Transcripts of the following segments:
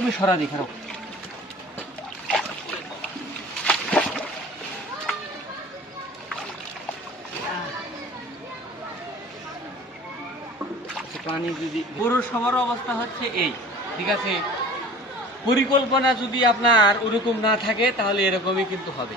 দেবে সরা দি খারাপ পানি যদি পৌরসভার অবস্থা হচ্ছে এই, ঠিক আছে। পরিকল্পনা যদি আপনার ওরকম না থাকে তাহলে এরকমই কিন্তু হবে।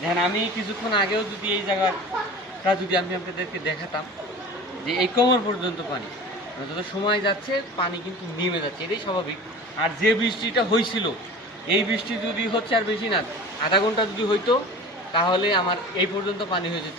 দেখেন আমি কিছুক্ষণ আগেও যদি এই জায়গাটা যদি আমি আপনাদেরকে দেখাতাম যে এই কোমর পর্যন্ত পানি, যত সময় যাচ্ছে পানি কিন্তু নেমে যাচ্ছে, এটাই স্বাভাবিক। আর যে বৃষ্টিটা হয়েছিল এই বৃষ্টি যদি হচ্ছে আর বেশি না, আধা ঘন্টা যদি হইতো তাহলে আমার এই পর্যন্ত পানি হয়ে যেত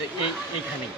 এইখানেই।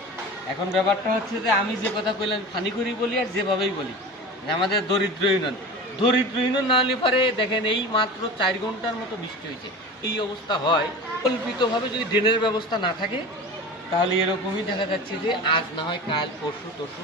এখন ব্যাপারটা হচ্ছে যে আমি যে কথা কইলাম ফানি করি বলি আর যেভাবেই বলি যে আমাদের দরিদ্র ইউনিয়ন না হলে পারে দেখেন এই মাত্র 4 ঘন্টার মতো বৃষ্টি হয়েছে। এই অবস্থা হয় কল্পিতভাবে যদি ড্রেনের ব্যবস্থা না থাকে তাহলে এরকমই দেখা যাচ্ছে যে আজ না হয় কাল পরশু তরশু।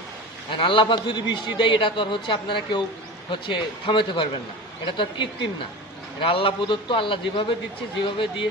আর আল্লাহ পাক যদি বৃষ্টি দেয় এটা তো আর হচ্ছে আপনারা কেউ হচ্ছে থামাতে পারবেন না, এটা তো আর কৃত্রিম না, এটা আল্লাহ প্রদত্ত। আল্লাহ যেভাবে দিচ্ছে, যেভাবে দিয়ে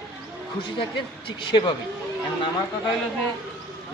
খুশি থাকে ঠিক সেভাবেই। এখন আমার কথা হলো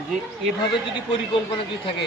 যে এভাবে যদি পরিকল্পনা যদি থাকে,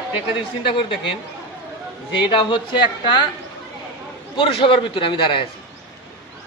আপনি একটা জিনিস চিন্তা করে দেখেন যে এটা হচ্ছে একটা পৌরসভার ভিতরে আমি দাঁড়ায় আছি,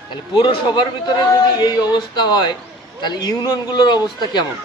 তাহলে পৌরসভার ভিতরে যদি এই অবস্থা হয় তাহলে ইউনিয়নগুলোর অবস্থা কেমন?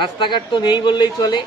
রাস্তাঘাট তো নেই বললেই চলে,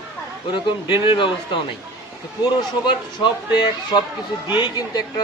ওরকম ড্রেনের ব্যবস্থাও নেই। তো পৌরসভার সব ট্যাক্স সব কিছু দিয়েই কিন্তু একটা,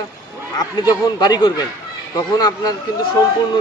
আপনি যখন বাড়ি করবেন তখন আপনার কিন্তু সম্পূর্ণ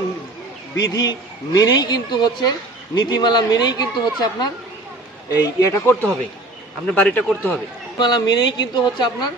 বিধি মেনেই কিন্তু হচ্ছে, নীতিমালা মেনেই কিন্তু হচ্ছে আপনার এই এটা করতে হবে, আপনার বাড়িটা করতে হবে। নীতিমালা মেনেই কিন্তু হচ্ছে আপনার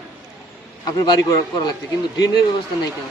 বাড়ি করা লাগছে, কিন্তু ড্রেনের ব্যবস্থা নাই কেন?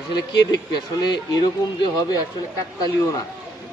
আসলে কে দেখবে? আসলে এরকম যে হবে আসলে কাকতালীয় না,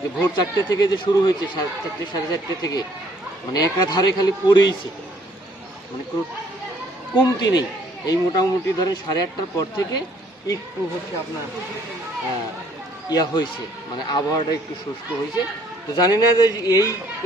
যে ভোর 4টে থেকে যে শুরু হয়েছে, 4টে 4:30 থেকে মানে একাধারে খালি পড়েইছে, মানে কোনো কমতি নেই। এই মোটামুটি ধরেন 8:30টার পর থেকে একটু হচ্ছে আপনার ইয়া হয়েছে, মানে আবহাওয়াটা একটু শুষ্ক হয়েছে। তো জানি না যে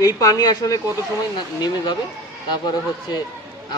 এই পানি আসলে কত সময় নেমে যাবে। তারপরে হচ্ছে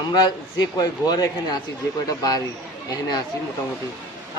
আমরা যে কয় ঘর এখানে আছি, যে কয়টা বাড়ি এখানে আছি, মোটামুটি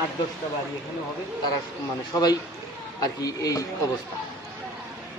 8-10টা বাড়ি এখানে হবে, তারা মানে সবাই আর কি এই অবস্থা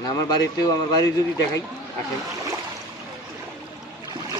না। আমার বাড়ি যদি দেখাই আসেন,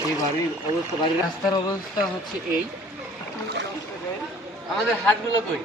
এই বাড়ির অবস্থা, বাড়ির রাস্তার অবস্থা হচ্ছে এই। আমাদের হাটগুলো কই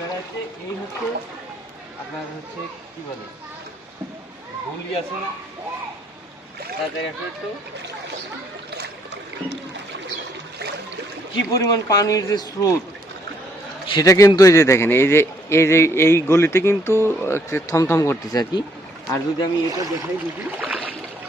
বেড়াচ্ছে, এই হচ্ছে আপনার হচ্ছে কি বলে ভুলি আছে না, তাদের একটু কি পরিমাণ পানির যে স্রোত সেটা কিন্তু এই যে দেখেন, এই গলিতে কিন্তু থমথম করতেছে আর কি। আর যদি আমি এটা দেখাই, যদি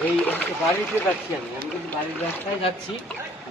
এই হচ্ছে বাড়িতে যাচ্ছি, আমি কিন্তু বাড়ির রাস্তায় যাচ্ছি,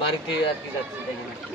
বাড়িতে আর কি যাচ্ছি দেখেন আর কি।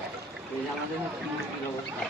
এই যে আমাদের হচ্ছে মুরগির অবস্থা,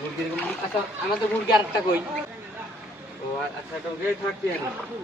মুরগির আচ্ছা আমাদের মুরগি আরেকটা কই, ও আচ্ছা এটা ওকে থাকতে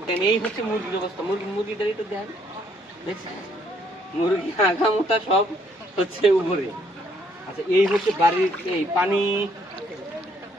জানি। এই হচ্ছে মুরগির অবস্থা, মুরগিটারই তো দেখেন, দেখছেন মুরগি আগা মোটা সব হচ্ছে উপরে। আচ্ছা এই হচ্ছে বাড়ির এই পানি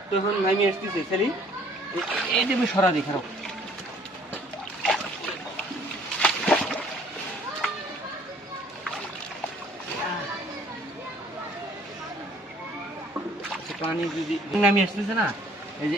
তখন নামিয়ে আসতেছে, ছেলে এই দেবে সরা দি খারাপ পানি যদি নামিয়ে আসতেছে না, এই যে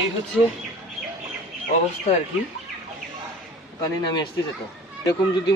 এই হচ্ছে অবস্থা আর কি, পানি নামিয়ে আসতেছে। তো এরকম যদি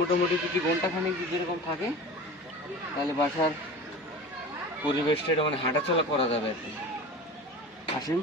মোটামুটি যদি ঘন্টাখানেক যদি এরকম থাকে তাহলে বাসার পরিবেশটা এটা মানে হাঁটাচলা করা যাবে আর কি। আসেন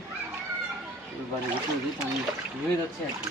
বাড়ির ভিতরে পানি হয়ে যাচ্ছে আর কি,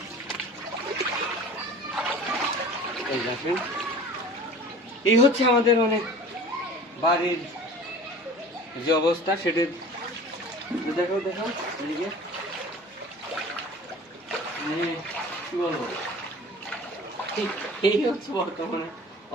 এই দেখেন এই হচ্ছে আমাদের মানে বাড়ির যে অবস্থা সেটা দেখো এদিকে কি বলবো, এই হচ্ছে বর্তমানে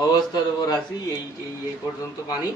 অবস্থার উপর আছি। এই পর্যন্ত পানি,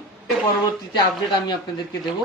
পরবর্তীতে আপডেট আমি আপনাদেরকে দেবো।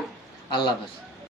আল্লাহ হাফেজ।